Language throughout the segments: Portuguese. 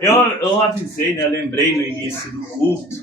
Eu avisei, né? Lembrei no início do culto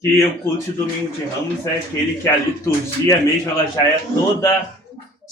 que o culto de Domingo de Ramos é aquele que a liturgia mesmo ela já é toda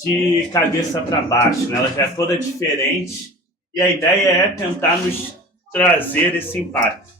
de cabeça para baixo, né? Ela já é toda diferente e a ideia é tentar nos trazer esse impacto.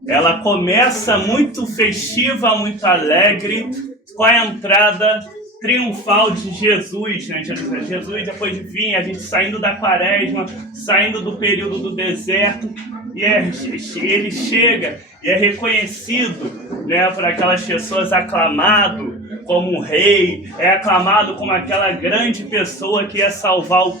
Ela começa muito festiva, muito alegre, com a entrada triunfal de Jesus, né? Jesus, depois de vir, a gente saindo da quaresma, saindo do período do deserto, e ele chega e é reconhecido, né, por aquelas pessoas aclamado como um rei, é aclamado como aquela grande pessoa que ia salvar o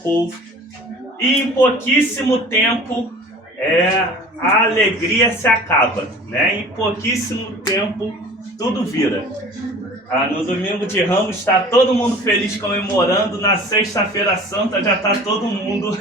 povo. E em pouquíssimo tempo, a alegria se acaba, né? Em pouquíssimo tempo, tudo vira. No Domingo de Ramos está todo mundo feliz comemorando, na Sexta-feira Santa já está todo mundo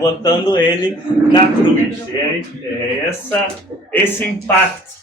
botando ele na cruz. Esse impacto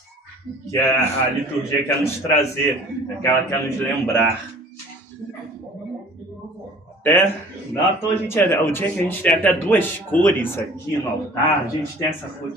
que a liturgia quer nos trazer, que ela quer nos lembrar. O dia que a gente tem até duas cores aqui no altar, a gente tem essa cor,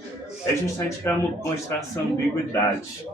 é justamente para mostrar essa ambiguidade.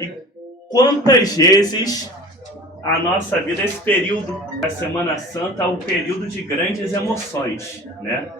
E quantas vezes a nossa vida, esse período da Semana Santa, é um período de grandes emoções, né?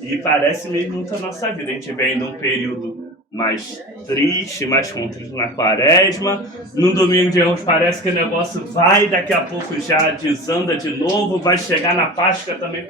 E parece mesmo muito a nossa vida. A gente vem de um período mais triste, mais contrito na quaresma. No Domingo de Ramos parece que o negócio vai, daqui a pouco já desanda de novo, vai chegar na Páscoa também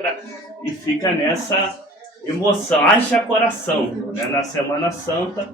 e fica nessa emoção, haja coração, né? Na Semana Santa.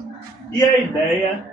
E a ideia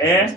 é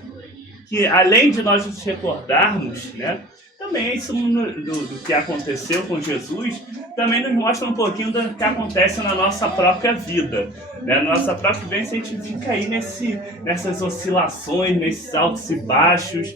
que, além de nós nos recordarmos, né, também isso do que aconteceu com Jesus, também nos mostra um pouquinho do que acontece na nossa própria vida. Né? Na nossa própria vida, a gente fica aí nessas oscilações, nesses altos e baixos,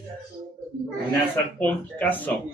nessa complicação.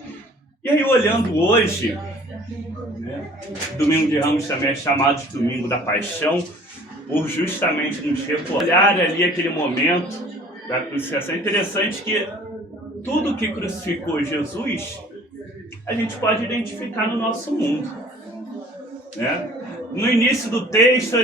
E aí, olhando hoje, né, Domingo de Ramos também é chamado de Domingo da Paixão, por justamente nos recordar ali aquele momento da crucificação. É interessante que tudo que crucificou Jesus, a gente pode identificar no nosso mundo, né? No início do texto,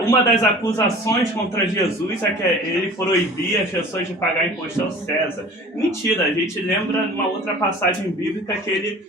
uma das acusações contra Jesus é que ele proibia as pessoas de pagar imposto ao César. Mentira, a gente lembra numa outra passagem bíblica que ele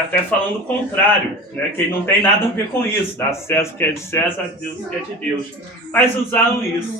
até falando o contrário, né? Que ele não tem nada a ver com isso, dá César que é de César, Deus que é de Deus. Mas usaram isso.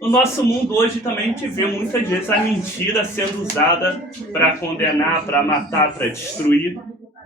No nosso mundo hoje também a gente vê muitas vezes a mentira sendo usada para condenar, para matar, para destruir,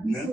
né?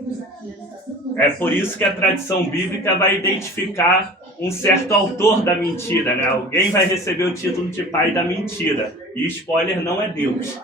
É por isso que a tradição bíblica vai identificar um certo autor da mentira, né? Alguém vai receber o título de pai da mentira. E spoiler, não é Deus.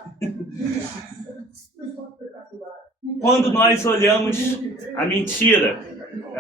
Quando nós olhamos a mentira,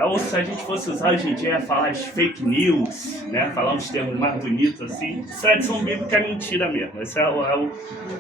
ou se a gente fosse usar hoje em dia, falar as fake news, né? Falar uns termos mais bonitos assim, tradição bíblica é mentira mesmo. Essa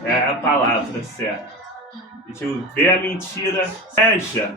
é a palavra certa. A gente vê a mentira, seja,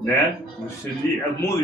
né? Os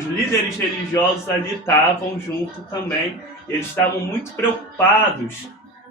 líderes religiosos ali estavam junto também, eles estavam muito preocupados.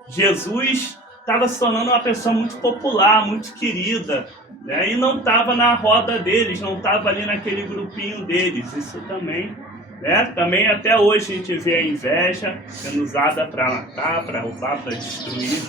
Jesus estava se tornando uma pessoa muito popular, muito querida, né? E não estava na roda deles, não estava ali naquele grupinho deles. Isso também, né? Também até hoje a gente vê a inveja sendo usada para matar, para roubar, para destruir.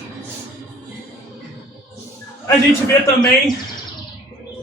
A gente vê também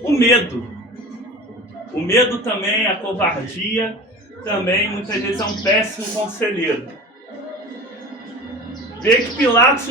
o medo. O medo também, a covardia, também muitas vezes é um péssimo conselheiro. Vê que Pilatos,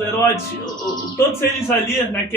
Herodes, todos eles ali, né,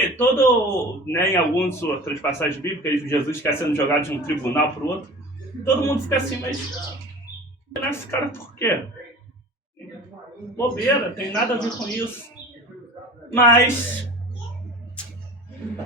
em algumas outras passagens bíblicas, Jesus fica sendo jogado de um tribunal para o outro, todo mundo fica assim, mas esse cara por quê? Bobeira, tem nada a ver com isso. Mas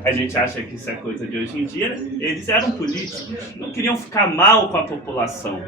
a gente acha que isso é coisa de hoje em dia. Eles eram políticos, não queriam ficar mal com a população,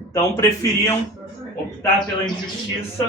então preferiam optar pela injustiça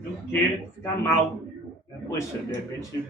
do que ficar mal. Poxa, de repente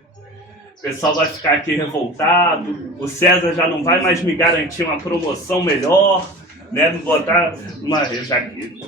o pessoal vai ficar aqui revoltado, o César já não vai mais me garantir uma promoção melhor, né? Me botar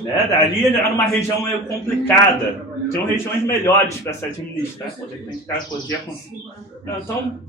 né? Ali era uma região meio complicada, tinham regiões melhores para se administrar, poder conseguir. Então,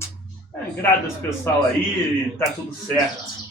agrada esse pessoal aí, tá tudo certo.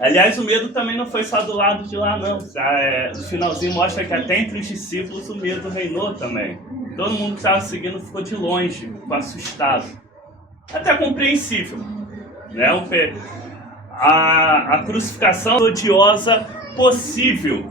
Aliás, o medo também não foi só do lado de lá, não. O finalzinho mostra que até entre os discípulos o medo reinou também. Todo mundo que estava seguindo ficou de longe, ficou assustado. Até compreensível, né? A crucificação odiosa possível.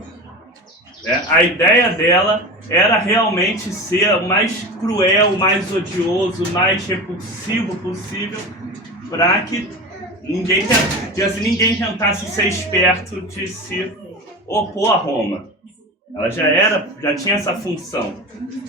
Né? A ideia dela era realmente ser o mais cruel, o mais odioso, o mais repulsivo possível, para que ninguém tentasse ser esperto de se opor a Roma. Ela já tinha essa função.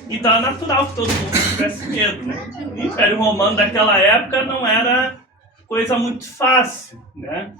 Então é natural que todo mundo tivesse medo, né? O Império Romano daquela época não era coisa muito fácil, né?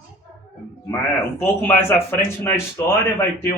Mas, um pouco mais à frente na história vai ter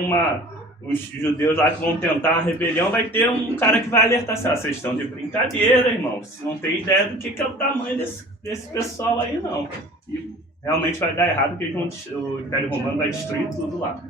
os judeus lá que vão tentar a rebelião, vai ter um cara que vai alertar assim, vocês estão de brincadeira, irmão. Vocês não tem ideia do que é o tamanho desse pessoal aí, não. E realmente vai dar errado, porque o Império Romano vai destruir tudo lá.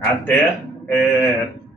Até,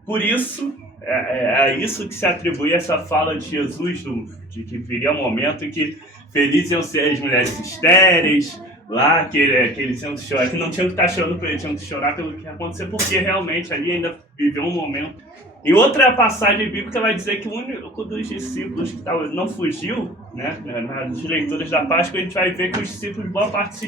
por isso, é isso que se atribui essa fala de Jesus, de que viria um momento em que felizes iam ser as mulheres estéreis, lá, que eles iam chorar, que não tinham que estar chorando por eles, tinham que chorar pelo que ia acontecer, porque realmente ali ainda viveu um momento. Em outra passagem bíblica vai dizer que o único dos discípulos que não fugiu, né, nas leituras da Páscoa, a gente vai ver que os discípulos, boa parte, se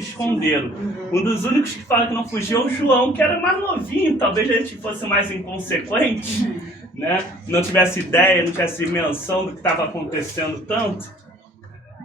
esconderam. Um dos únicos que fala que não fugiu é o João, que era mais novinho, talvez ele fosse mais inconsequente, né, não tivesse ideia, não tivesse dimensão do que estava acontecendo tanto.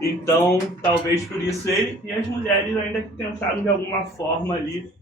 Então, talvez por isso ele e as mulheres ainda tentaram de alguma forma ali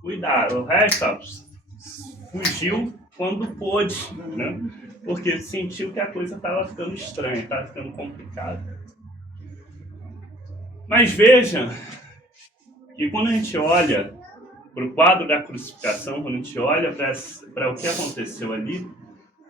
cuidar. O resto, fugiu quando pôde, né? Porque sentiu que a coisa estava ficando estranha, estava ficando complicada. Mas veja que quando a gente olha para o quadro da crucificação, quando a gente olha para o que aconteceu ali,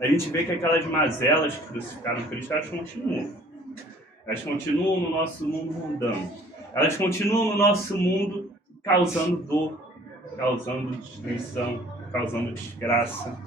a gente vê que aquelas mazelas que crucificaram Cristo, elas continuam. Elas continuam no nosso mundo mundano. Elas continuam no nosso mundo causando dor, causando destruição, causando desgraça.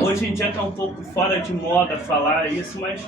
Hoje em dia está um pouco fora de moda falar isso, mas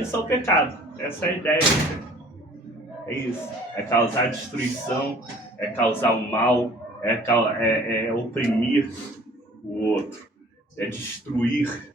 isso é o pecado. Essa é a ideia. É isso. É causar destruição, é causar o mal, é oprimir o outro, é destruir.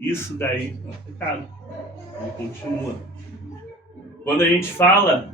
Isso daí é um pecado. Ele continua. Quando a gente fala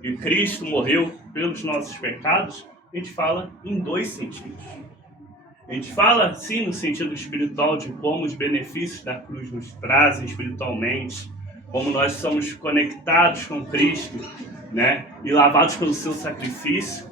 que Cristo morreu pelos nossos pecados, a gente fala em dois sentidos. A gente fala, sim, no sentido espiritual de como os benefícios da cruz nos trazem espiritualmente, como nós somos conectados com Cristo, né, e lavados pelo seu sacrifício.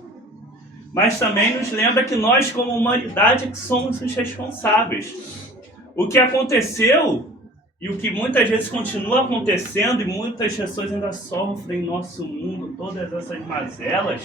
Mas também nos lembra que nós, como humanidade, que somos os responsáveis. O que aconteceu e o que muitas vezes continua acontecendo e muitas pessoas ainda sofrem em nosso mundo, todas essas mazelas,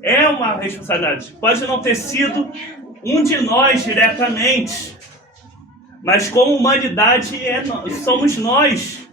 é uma responsabilidade. Pode não ter sido um de nós diretamente, mas como humanidade somos nós.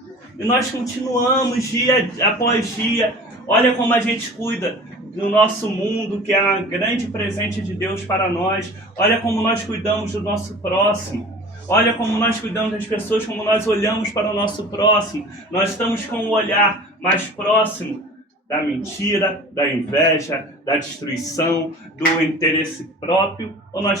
E nós continuamos dia após dia. Olha como a gente cuida do nosso mundo, que é um grande presente de Deus para nós. Olha como nós cuidamos do nosso próximo. Olha como nós cuidamos das pessoas, como nós olhamos para o nosso próximo. Nós estamos com um olhar mais próximo da mentira, da inveja, da destruição, do interesse próprio, ou nós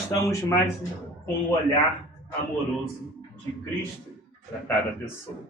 estamos mais com um olhar amoroso de Cristo para cada pessoa.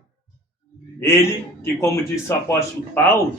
Ele, que como disse o apóstolo Paulo,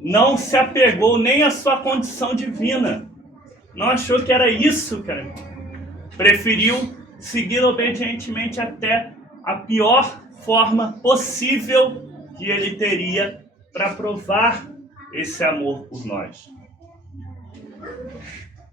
não se apegou nem à sua condição divina. Não achou que era isso, cara. Preferiu seguir obedientemente até a pior forma possível que ele teria para provar esse amor por nós.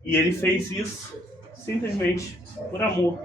E ele fez isso simplesmente por amor.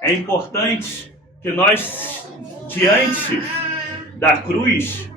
É importante que nós, diante da cruz,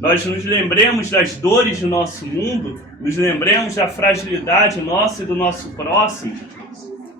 nós nos lembremos das dores do nosso mundo, nos lembremos da fragilidade nossa e do nosso próximo,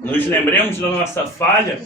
nos lembremos da nossa falha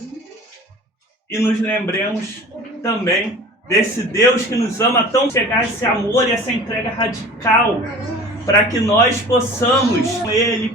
e nos lembremos também desse Deus que nos ama tão, pegar esse amor e essa entrega radical para que nós possamos,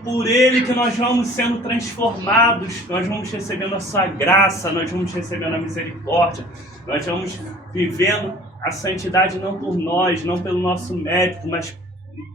por Ele que nós vamos sendo transformados, nós vamos recebendo a sua graça, nós vamos recebendo a misericórdia, nós vamos vivendo a santidade não por nós, não pelo nosso mérito, mas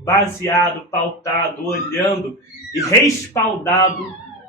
baseado, pautado, olhando e respaldado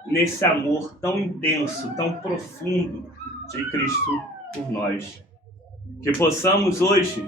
nesse amor tão intenso, tão profundo de Cristo por nós. Que possamos hoje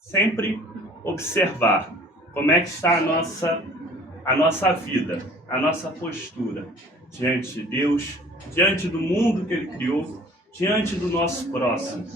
sempre observar como é que está a nossa vida, a nossa postura diante de Deus, diante do mundo que Ele criou, diante do nosso próximo.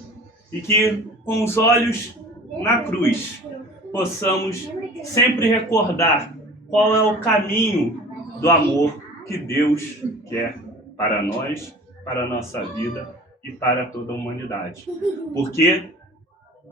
E que com os olhos na cruz possamos sempre recordar qual é o caminho do amor que Deus quer para nós, para a nossa vida e para toda a humanidade. Porque,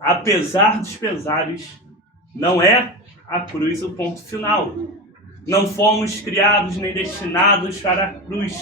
apesar dos pesares, não é a cruz o ponto final. Não fomos criados nem destinados para a cruz.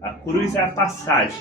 A cruz é a passagem.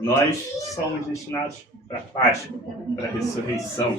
Nós somos destinados para a Páscoa, para a ressurreição,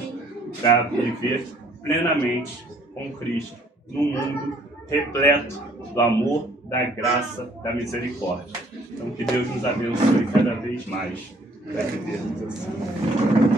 para viver plenamente com Cristo num mundo repleto do amor, da graça, da misericórdia. Então que Deus nos abençoe cada vez mais para vivermos assim.